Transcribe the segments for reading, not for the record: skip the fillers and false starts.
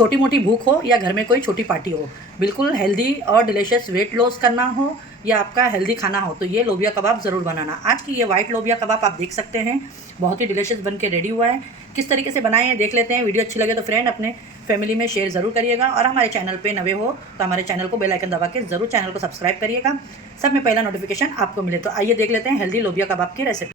छोटी मोटी भूख हो या घर में कोई छोटी पार्टी हो, बिल्कुल हेल्दी और डिलीशियस वेट लॉस करना हो या आपका हेल्दी खाना हो तो ये लोबिया कबाब ज़रूर बनाना। आज की ये वाइट लोबिया कबाब आप देख सकते हैं, बहुत ही डिलीशियस बन के रेडी हुआ है। किस तरीके से बनाए हैं देख लेते हैं। वीडियो अच्छी लगे तो फ्रेंड अपने फैमिली में शेयर ज़रूर करिएगा और हमारे चैनल पे नए हो तो हमारे चैनल को बेल आइकन दबा के ज़रूर चैनल को सब्सक्राइब करिएगा, सब में पहला नोटिफिकेशन आपको मिले। तो आइए देख लेते हैं हेल्दी लोबिया कबाब की रेसिपी।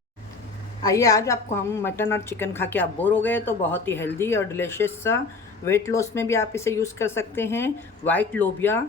आइए, आज आपको हम मटन और चिकन खा के आप बोर हो गए तो बहुत ही हेल्दी और डिलीशियस सा वेट लॉस में भी आप इसे यूज़ कर सकते हैं। वाइट लोबिया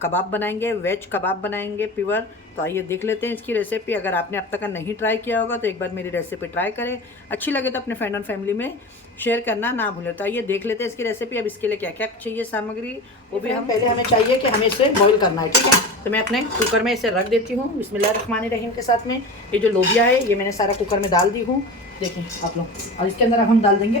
कबाब बनाएंगे, वेज कबाब बनाएंगे प्योर। तो आइए देख लेते हैं इसकी रेसिपी। अगर आपने अब तक नहीं ट्राई किया होगा तो एक बार मेरी रेसिपी ट्राई करें, अच्छी लगे तो अपने फ्रेंड और फैमिली में शेयर करना ना भूलें। तो आइए देख लेते हैं इसकी रेसिपी। अब इसके लिए क्या क्या चाहिए सामग्री वो भी हम पहले हमें चाहिए कि हमें इसे बॉईल करना है, ठीक है। तो मैं अपने कुकर में इसे रख देती हूँ बिस्मिल्लाहिर्रहमानिर्रहीम के साथ में। ये जो लोबिया है ये मैंने सारा कुकर में डाल दी हूँ, देखें आप लोग। और इसके अंदर अब हम डाल देंगे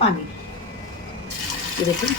पानी, ये देखिए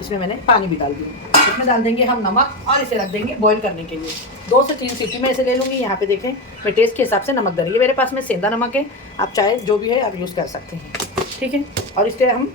इसमें मैंने पानी भी डाल दिया। इसमें डाल देंगे हम नमक और इसे रख देंगे बॉईल करने के लिए। 2 से 3 सीटी में इसे ले लूँगी। यहाँ पे देखें मैं टेस्ट के हिसाब से नमक डाली, ये मेरे पास में सेंधा नमक है, आप चाहे जो भी है आप यूज़ कर सकते हैं, ठीक है। और इसके हम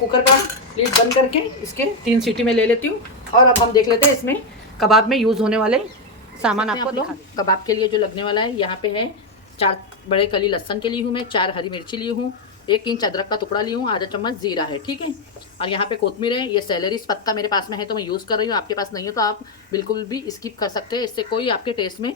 कुकर का लीड बंद करके इसके 3 सीटी में ले लेती हूँ। और अब हम देख लेते हैं इसमें कबाब में यूज़ होने वाले सामान आपको दिखा दें। कबाब के लिए जो लगने वाला है, यहाँ पे है 4 बड़े कली लहसुन के लिए हूँ मैं, 4 हरी मिर्ची ली हूँ, 1 इंच अदरक का टुकड़ा ली हूँ, आधा चम्मच जीरा है, ठीक है। और यहाँ पे कोतमीर है, ये सेलेरी पत्ता मेरे पास में है तो मैं यूज़ कर रही हूँ, आपके पास नहीं है तो आप बिल्कुल भी स्किप कर सकते हैं, इससे कोई आपके टेस्ट में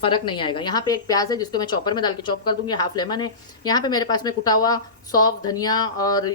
फ़र्क नहीं आएगा। यहाँ पे एक प्याज है जिसको मैं चॉपर में डाल के चॉप कर दूँगी, हाफ लेमन है। यहाँ पे मेरे पास में कुटा हुआ सौंफ, धनिया और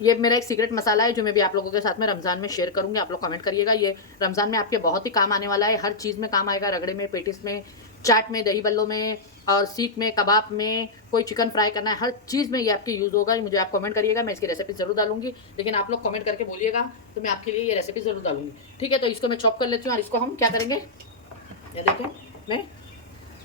ये मेरा एक सीक्रेट मसाला है जो मैं भी आप लोगों के साथ में रमज़ान में शेयर करूँगी, आप लोग कमेंट करिएगा। ये रमज़ान में आपके बहुत ही काम आने वाला है, हर चीज़ में काम आएगा, रगड़े में, पेटिस में, चाट में, दही बल्लों में और सीख में, कबाब में, कोई चिकन फ्राई करना है, हर चीज़ में ये आपकी यूज़ होगा। मुझे आप कमेंट करिएगा, मैं इसकी रेसिपी ज़रूर डालूंगी, लेकिन आप लोग कमेंट करके बोलिएगा तो मैं आपके लिए ये रेसिपी ज़रूर डालूंगी, ठीक है। तो इसको मैं चॉप कर लेती हूँ और इसको हम क्या करेंगे, ये देखें मैं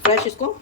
फ्रेश इसको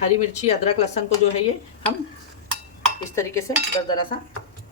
हरी मिर्ची, अदरक, लहसुन को जो है ये हम इस तरीके से दरदरा सा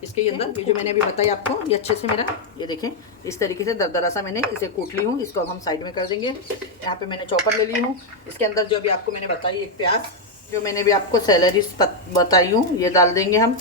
इसके अंदर, ये जो मैंने अभी बताया आपको, ये अच्छे से मेरा ये देखें इस तरीके से दरदरा सा मैंने इसे कूट ली हूँ। इसको अब हम साइड में कर देंगे। यहाँ पे मैंने चॉपर ले ली हूँ, इसके अंदर जो अभी आपको मैंने बताई एक प्याज, जो मैंने भी आपको सेलरी बताई हूँ, ये डाल देंगे हम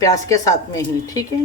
प्याज के साथ में ही, ठीक है।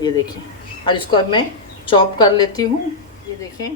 ये देखिए, और इसको अब मैं चॉप कर लेती हूँ। ये देखें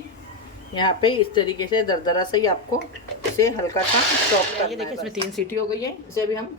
यहाँ पे इस तरीके से दरदरा से ही आपको इसे हल्का सा चॉप कर। ये देखिए इसमें 3 सीटी हो गई है, इसे अभी हम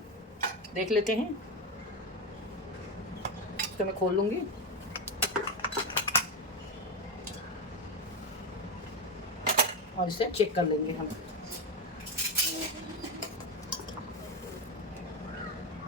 देख लेते हैं। तो मैं खोल लूँगी, और इसे चेक कर लेंगे हम।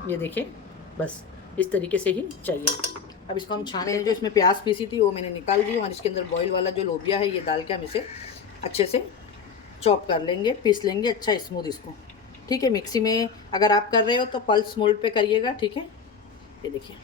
ये देखिए बस इस तरीके से ही चाहिए। अब इसको हम छान लेंगे। जो इसमें प्याज पीसी थी वो मैंने निकाल दी और इसके अंदर बॉईल वाला जो लोबिया है ये डाल के हम इसे अच्छे से चॉप कर लेंगे, पीस लेंगे अच्छा स्मूथ इसको, ठीक है। मिक्सी में अगर आप कर रहे हो तो पल्स मोड पे करिएगा, ठीक है। ये देखिए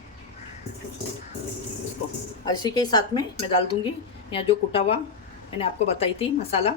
इसको, और इसी के साथ में मैं डाल दूंगी यहाँ जो कुटा हुआ मैंने आपको बताई थी मसाला,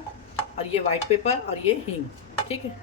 और ये वाइट पेपर और ये हींग, ठीक है।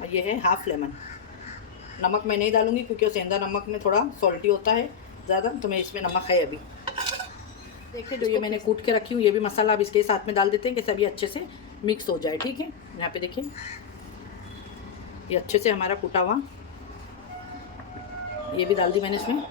और ये है हाफ लेमन। नमक मैं नहीं डालूंगी क्योंकि वो सेंधा नमक में थोड़ा सॉल्टी होता है ज़्यादा, तो मैं इसमें नमक है अभी। देखिए जो ये मैंने कूट के रखी हूँ ये भी मसाला अब इसके साथ में डाल देते हैं कि सभी अच्छे से मिक्स हो जाए, ठीक है। यहाँ पे देखिए ये अच्छे से हमारा कूटा हुआ ये भी डाल दी मैंने इसमें,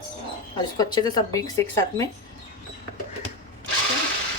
और इसको अच्छे से सब मिक्स एक साथ में।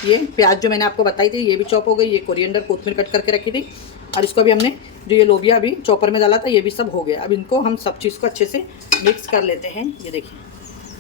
ये प्याज जो मैंने आपको बताई थी ये भी चॉप हो गई, ये कोरिएंडर कोथमीर कट करके रखी थी, और इसको भी हमने जो ये लोबिया अभी चॉपर में डाला था ये भी सब हो गया। अब इनको हम सब चीज़ को अच्छे से मिक्स कर लेते हैं। ये देखिए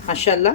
माशाल्लाह,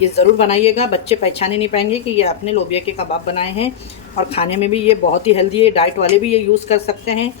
ये ज़रूर बनाइएगा, बच्चे पहचान ही नहीं पाएंगे कि ये आपने लोबिया के कबाब बनाए हैं। और खाने में भी ये बहुत ही हेल्दी है, डाइट वाले भी ये यूज़ कर सकते हैं।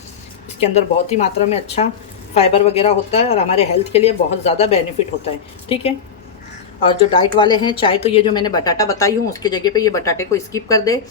इसके अंदर बहुत ही मात्रा में अच्छा फाइबर वगैरह होता है और हमारे हेल्थ के लिए बहुत ज़्यादा बेनिफिट होता है, ठीक है। और जो डाइट वाले हैं चाहे तो ये जो मैंने बटाटा बताई हूँ उसके जगह पे ये बटाटे को स्किप कर दे,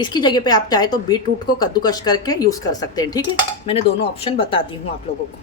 इसकी जगह पे आप चाहे तो बीट रूट को कद्दूकश करके यूज़ कर सकते हैं, ठीक है। मैंने दोनों ऑप्शन बता दी हूँ आप लोगों को।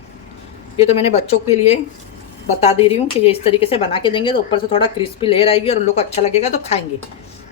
ये तो मैंने बच्चों के लिए बता दे रही हूँ कि ये इस तरीके से बना के देंगे तो ऊपर से थोड़ा क्रिस्पी लेयर आएगी और उन लोग को अच्छा लगेगा तो खाएंगे,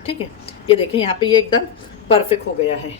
ठीक है। ये देखिए यहाँ पे ये एकदम परफेक्ट हो गया है।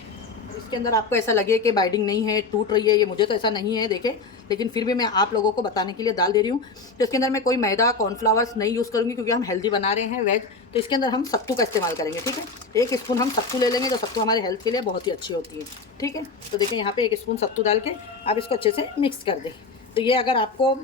इसके अंदर आपको ऐसा लगे कि बाइंडिंग नहीं है, टूट रही है, ये मुझे तो ऐसा नहीं है देखे, लेकिन फिर भी मैं आप लोगों को बताने के लिए डाल दे रही हूँ। तो इसके अंदर मैं कोई मैदा कॉर्नफ्लावर्स नहीं यूज़ करूँगी क्योंकि हम हेल्दी बना रहे हैं वेज। तो इसके अंदर हम सत्तू का इस्तेमाल करेंगे, ठीक है। 1 स्पून हम सत्तू ले लेंगे, जो सत्तू हमारे हेल्थ के लिए बहुत ही अच्छी होती है, ठीक है। तो देखिए यहाँ पर 1 स्पून सत्तू डाल के आप इसको अच्छे से मिक्स कर दें। तो ये अगर आपको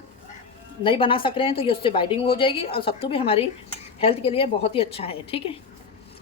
नहीं बना सक रहे हैं तो ये उससे बाइंडिंग हो जाएगी, और सत्तू भी हमारी हेल्थ के लिए बहुत ही अच्छा है, ठीक है।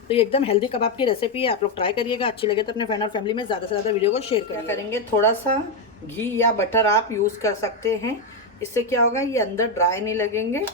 तो ये एकदम हेल्दी कबाब की रेसिपी है, आप लोग ट्राई करिएगा। अच्छी लगे तो अपने फ्रेंड और फैमिली में ज़्यादा से ज़्यादा वीडियो को शेयर करेंगे। थोड़ा सा घी या बटर आप यूज़ कर सकते हैं, इससे क्या होगा, ये अंदर ड्राई नहीं लगेंगे,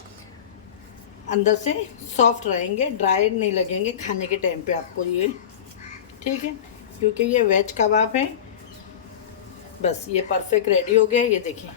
अंदर से सॉफ्ट रहेंगे, ड्राई नहीं लगेंगे खाने के टाइम पे आपको ये, ठीक है। क्योंकि ये वेज कबाब है। बस ये परफेक्ट रेडी हो गया, ये देखिए।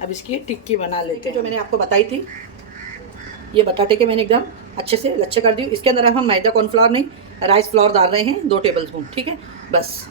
अब इसकी टिक्की बना लेते हैं, जो मैंने आपको बताई थी। ये बटाटे के मैंने एकदम अच्छे से लच्छे कर दी। इसके अंदर अब हम मैदा कॉर्नफ्लावर नहीं, राइस फ्लोर डाल रहे हैं 2 टेबलस्पून, ठीक है। बस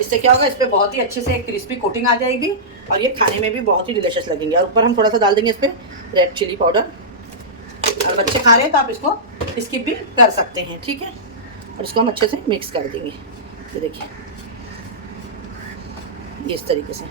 इससे क्या होगा, इस पर बहुत ही अच्छे से एक क्रिस्पी कोटिंग आ जाएगी, और ये खाने में भी बहुत ही डिलीशियस लगेंगे। और ऊपर हम थोड़ा सा डाल देंगे इस पर रेड चिली पाउडर। और बच्चे खा रहे हैं तो आप इसको स्किप भी कर सकते हैं, ठीक है। और इसको हम अच्छे से मिक्स कर देंगे। ये देखिए, ये इस तरीके से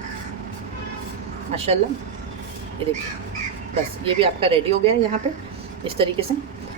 माशाल्लाह, ये देखिए। बस ये भी आपका रेडी हो गया है यहाँ पे इस तरीके से।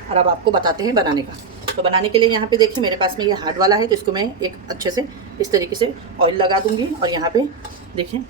और अब आपको बताते हैं बनाने का। तो बनाने के लिए यहाँ पे देखिए मेरे पास में ये हार्ड वाला है, तो इसको मैं एक अच्छे से इस तरीके से ऑयल लगा दूँगी। और यहाँ पे देखिए,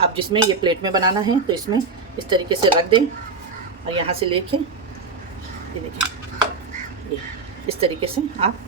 आप जिसमें ये प्लेट में बनाना है तो इसमें इस तरीके से रख दें, और यहाँ से लेके ये देखिए, ये इस तरीके से आप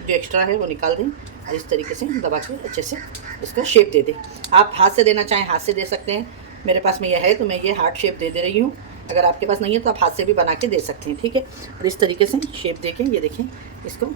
जो एक्स्ट्रा है वो निकाल दें, और इस तरीके से दबा के अच्छे से इसका शेप दे दें। आप हाथ से देना चाहें हाथ से दे सकते हैं, मेरे पास में यह है तो मैं ये हार्ट शेप दे रही हूँ। अगर आपके पास नहीं है तो आप हाथ से भी बना के दे सकते हैं, ठीक है। और इस तरीके से शेप दे के ये देखें इसको,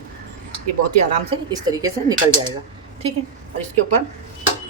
ये बहुत ही आराम से इस तरीके से निकल जाएगा, ठीक है। और इसके ऊपर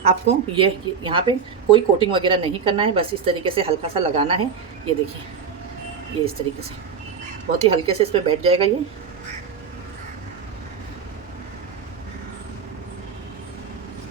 आपको ये यहाँ पे कोई कोटिंग वगैरह नहीं करना है, बस इस तरीके से हल्का सा लगाना है। ये देखिए, ये इस तरीके से बहुत ही हल्के से इस पर बैठ जाएगा। ये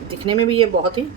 दिखने में भी ये बहुत ही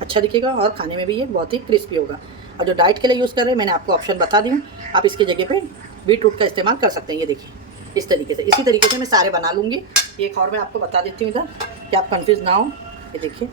अच्छा दिखेगा, और खाने में भी ये बहुत ही क्रिस्पी होगा। और जो डाइट के लिए यूज़ कर रहे हैं मैंने आपको ऑप्शन बता दी हूँ, आप इसकी जगह पे बीटरूट का इस्तेमाल कर सकते हैं। ये देखिए इस तरीके से, इसी तरीके से मैं सारे बना लूँगी। एक और मैं आपको बता देती हूँ इधर कि आप कंफ्यूज ना हो। ये देखिए,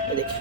ये देखिए,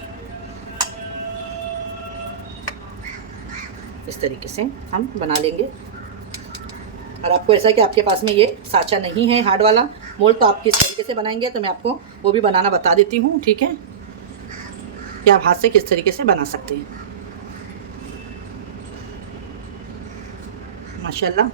इस तरीके से हम बना लेंगे। और आपको ऐसा कि आपके पास में ये साँचा नहीं है हार्ड वाला मोल्ड, तो आप किस तरीके से बनाएंगे तो मैं आपको वो भी बनाना बता देती हूँ, ठीक है, कि आप हाथ से किस तरीके से बना सकते हैं। माशाल्लाह,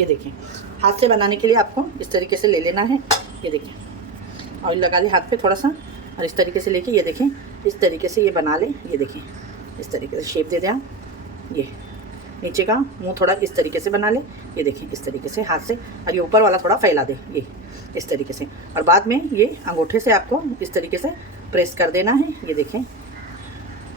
ये देखिए, हाथ से बनाने के लिए आपको इस तरीके से ले लेना है। ये देखिए, ऑयल लगा ले हाथ पे थोड़ा सा, और इस तरीके से लेके ये देखें इस तरीके से ये बना ले। ये देखिए इस तरीके से शेप दे दें आप, ये नीचे का मुंह थोड़ा इस तरीके से बना ले। ये देखिए इस तरीके से हाथ से, और ये ऊपर वाला थोड़ा फैला दे, ये इस तरीके से। और बाद में ये अंगूठे से आपको इस तरीके से प्रेस कर देना है। ये देखें,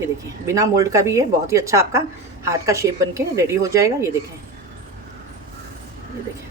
ये देखिए, बिना मोल्ड का भी ये बहुत ही अच्छा आपका हार्ट का शेप बन के रेडी हो जाएगा। ये देखें, ये देखिए,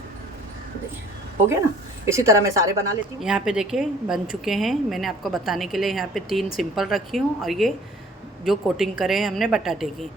ये देखिए, हो गया ना। इसी तरह मैं सारे बना लेती हूँ। यहाँ पे देखिए बन चुके हैं। मैंने आपको बताने के लिए यहाँ पे 3 सिंपल रखी हूँ, और ये जो कोटिंग करे हैं हमने बटाटे की।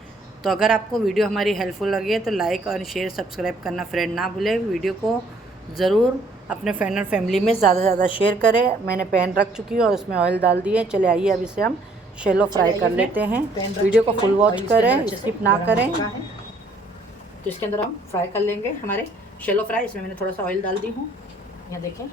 तो अगर आपको वीडियो हमारी हेल्पफुल लगी है तो लाइक और शेयर सब्सक्राइब करना फ्रेंड ना भूले। वीडियो को ज़रूर अपने फ्रेंड और फैमिली में ज़्यादा से ज़्यादा शेयर करें। मैंने पैन रख चुकी हूँ और उसमें ऑयल डाल दिए। चले आइए अब इसे हम शैलो फ्राई कर लेते हैं। वीडियो को फुल वॉच करें, स्किप ना करें। तो इसके अंदर हम फ्राई कर लेंगे हमारे शैलो फ्राई। इसमें मैंने थोड़ा सा ऑयल डाल दी हूँ। यहाँ देखें,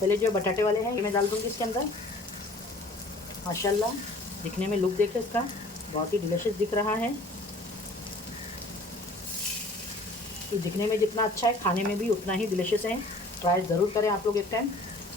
पहले जो बटाटे वाले हैं ये मैं डाल दूँगी इसके अंदर। माशाल्लाह, दिखने में लुक देखें इसका, बहुत ही डिलीशियस दिख रहा है। तो दिखने में जितना अच्छा है खाने में भी उतना ही डिलीशियस है। ट्राई ज़रूर करें आप लोग एक टाइम।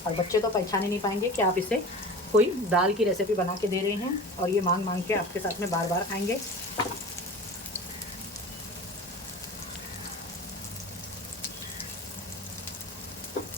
और बच्चे तो पहचान ही नहीं पाएंगे कि आप इसे कोई दाल की रेसिपी बना के दे रहे हैं, और ये मांग मांग के आपके साथ में बार बार खाएंगे।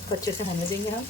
तो अच्छे से होने देंगे हम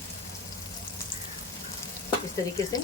इस तरीके से,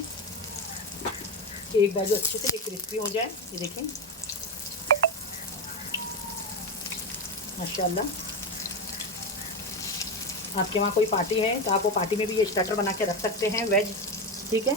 एक बार जो अच्छे से क्रिस्पी हो जाए। ये देखें माशाल्लाह। आपके वहाँ कोई पार्टी है तो आप वो पार्टी में भी ये स्टार्टर बना के रख सकते हैं वेज, ठीक है।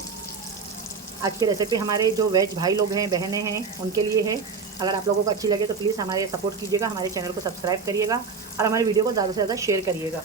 आज की रेसिपी हमारे जो वेज भाई लोग हैं, बहनें हैं, उनके लिए है। अगर आप लोगों को अच्छी लगे तो प्लीज़ हमारे सपोर्ट कीजिएगा, हमारे चैनल को सब्सक्राइब करिएगा। और हमारी वीडियो को ज़्यादा से ज़्यादा शेयर करिएगा।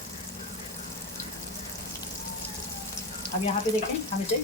अब यहाँ पे देखें, हम इसे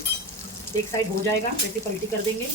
एक साइड हो जाएगा वैसे पलटी कर देंगे।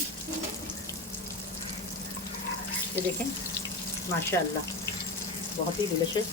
ये देखें माशाल्लाह बहुत ही डिलीशियस।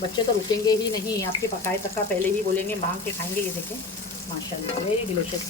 बच्चे तो रुकेंगे ही नहीं, आपके पकाए तक का पहले ही बोलेंगे, मांग के खाएंगे। ये देखें माशाल्लाह वेरी डिलीशियस।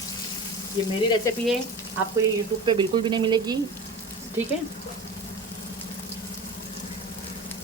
ये मेरी रेसिपी है, आपको ये यूट्यूब पे बिल्कुल भी नहीं मिलेगी, ठीक है।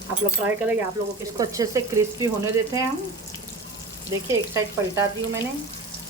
आप लोग ट्राई करेंगे, आप लोगों को इसको अच्छे से क्रिस्पी होने देते हैं हम। देखिए एक साइड पलटा दी हूँ मैंने,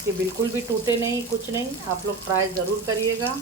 ये बिल्कुल भी टूटे नहीं, कुछ नहीं। आप लोग ट्राई ज़रूर करिएगा।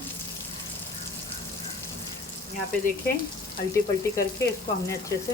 यहाँ पे देखें अल्टी पल्टी करके इसको हमने अच्छे से,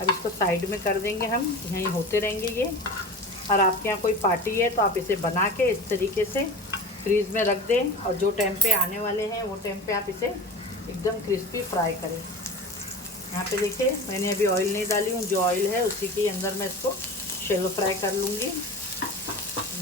अब इसको साइड में कर देंगे हम, यहीं होते रहेंगे ये। और आपके यहाँ कोई पार्टी है तो आप इसे बना के इस तरीके से फ्रीज़ में रख दें, और जो टाइम पे आने वाले हैं वो टाइम पे आप इसे एकदम क्रिस्पी फ्राई करें। यहाँ पे देखिए मैंने अभी ऑयल नहीं डाली हूँ, जो ऑयल है उसी के अंदर मैं इसको शैलो फ्राई कर लूँगी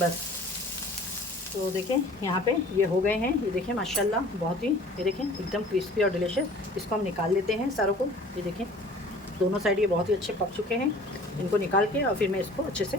बस। तो देखें यहाँ पे ये हो गए हैं, ये देखें माशाल्लाह बहुत ही, ये देखें एकदम क्रिस्पी और डिलीशियस। इसको हम निकाल लेते हैं सारों को। ये देखें दोनों साइड ये बहुत ही अच्छे पक चुके हैं। इनको निकाल के और फिर मैं इसको अच्छे से,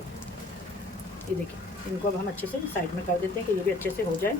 ये देखिए इनको अब हम अच्छे से साइड में कर देते हैं कि ये भी अच्छे से हो जाए।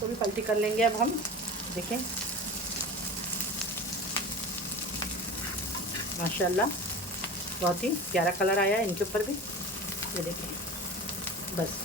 तो भी पलटी कर लेंगे अब हम। देखें माशाल्लाह बहुत ही प्यारा कलर आया है इनके ऊपर भी। ये देखें बस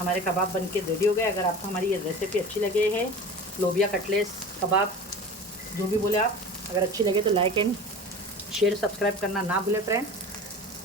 हमारे कबाब बन के रेडी हो गए। अगर आपको हमारी ये रेसिपी अच्छी लगे है, लोबिया कटलेस कबाब जो भी बोले आप, अगर अच्छी लगे तो लाइक एंड शेयर सब्सक्राइब करना ना भूलें फ्रेंड।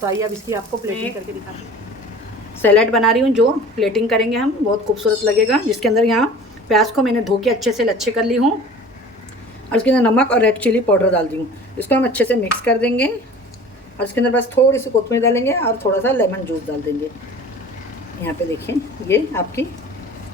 तो आइए अब इसकी आपको प्लेटिंग करके दिखा दूँ। सैलेड बना रही हूँ जो प्लेटिंग करेंगे हम, बहुत खूबसूरत लगेगा। जिसके अंदर यहाँ प्याज को मैंने धो के अच्छे से लच्छे कर ली हूँ, और इसके अंदर नमक और रेड चिली पाउडर डाल दी हूँ। इसको हम अच्छे से मिक्स कर देंगे, और इसके अंदर बस थोड़ी सी कोतमीर डालेंगे और थोड़ा सा लेमन जूस डाल देंगे। यहाँ पे देखिए ये आपकी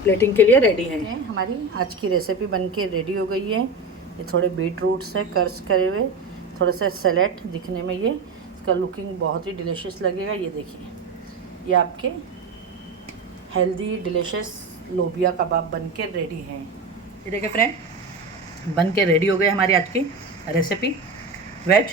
प्लेटिंग के लिए रेडी है। हमारी आज की रेसिपी बन के रेडी हो गई है। ये थोड़े बीट रूट्स है कर्स करे हुए, थोड़ा सा सैलेड, दिखने में ये इसका लुकिंग बहुत ही डिलीशियस लगेगा। ये देखिए ये आपके हेल्दी डिलीशियस लोबिया कबाब बन के रेडी हैं। ये देखिए फ्रेंड बन के रेडी हो गए हमारी आज की रेसिपी वेज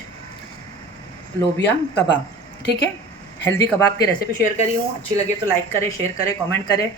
लोबिया कबाब, ठीक है। हेल्दी कबाब की रेसिपी शेयर करी हूँ, अच्छी लगे तो लाइक करें, शेयर करें, कमेंट करें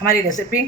हमारी रेसिपी।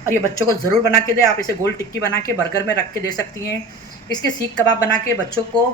और ये बच्चों को ज़रूर बना के दें। आप इसे गोल टिक्की बना के बर्गर में रख के दे सकती हैं। इसके सीख कबाब बना के बच्चों को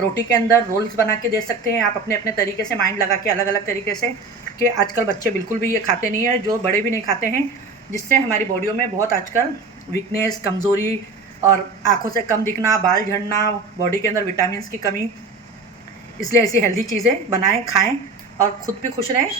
रोटी के अंदर रोल्स बना के दे सकते हैं आप, अपने अपने तरीके से माइंड लगा के, अलग अलग तरीके से। कि आजकल बच्चे बिल्कुल भी ये खाते नहीं है, जो बड़े भी नहीं खाते हैं, जिससे हमारी बॉडियों में बहुत आजकल वीकनेस, कमज़ोरी और आँखों से कम दिखना, बाल झड़ना, बॉडी के अंदर विटामिन की कमी। इसलिए ऐसी हेल्दी चीज़ें बनाएं, खाएं और ख़ुद भी खुश रहें,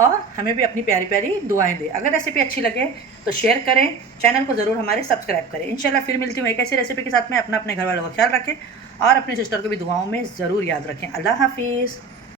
और हमें भी अपनी प्यारी प्यारी दुआएं दें। अगर रेसिपी अच्छी लगे तो शेयर करें, चैनल को ज़रूर हमारे सब्सक्राइब करें। इंशाल्लाह फिर मिलती हूँ एक ऐसी रेसिपी के साथ में। अपने घर वालों का ख्याल रखें और अपने सिस्टर को भी दुआओं में ज़रूर याद रखें। अल्लाह हाफिज़।